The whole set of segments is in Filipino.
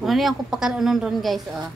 Ano yung kung pakanunon ron guys, oh.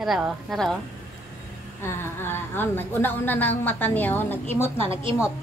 Nara, oh. Nara, oh. Nag-una-una na ang mata niya, oh. Nag-imot na, nag-imot.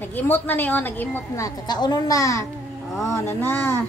Nag-imot na niya, oh. Nag-imot na. Kakaunon na. Oh, nana.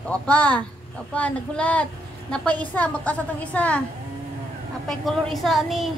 Ikaw pa. Ikaw pa, naghulat. Napay isa, mataas atong isa. Napay color isa, ani.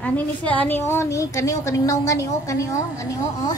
Ani ni siya, ani, oh. Kani, oh. Kaning naw nga ni, oh. Kani, oh. Kani, oh, oh.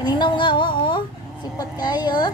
Kaning naw nga, oh, oh. Sipat kayo.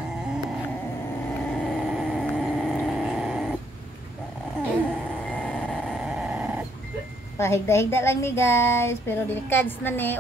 Pahigda-higda lang ni guys, pero dinikads na ni.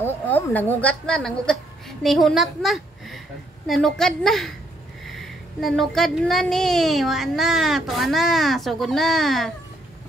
Nangugat na, nangugat. Nihunat na. Nanukad na. Nanukad na ni. Waan na, tuwa na, sugod na.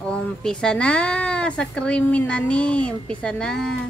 Umpisa na sa krimen na ni. Umpisa na.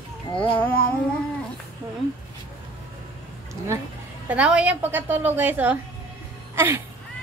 Tanawa yan pagkatulog guys, oh.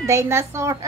Dinosaur.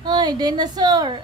Ay, dinosaur.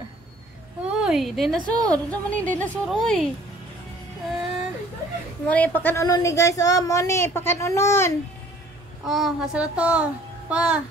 Uy, dinosaur. Saan mo ni dinosaur, uy? Muni, pakanunon ni guys, oh. Muni, pakanunon. Oh, asa na to? Pa.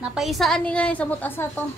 Napaisaan ni guys, samot asa to.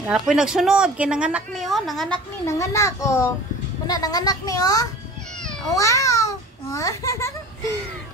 Napoy nagsunod. Kaya nanganak ni, oh. Nanganak ni, nanganak, oh. Muna, nanganak ni, oh. Wow.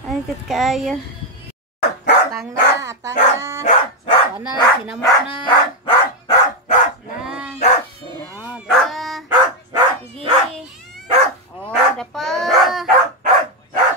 Ay, kat kaya. Atang na, atang na. Wala, sinamot na. Sige. Oh, dapa.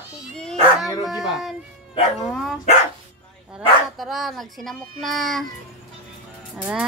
Sige, aman. Oh. Tara, tara, nagsinamok na. Tara.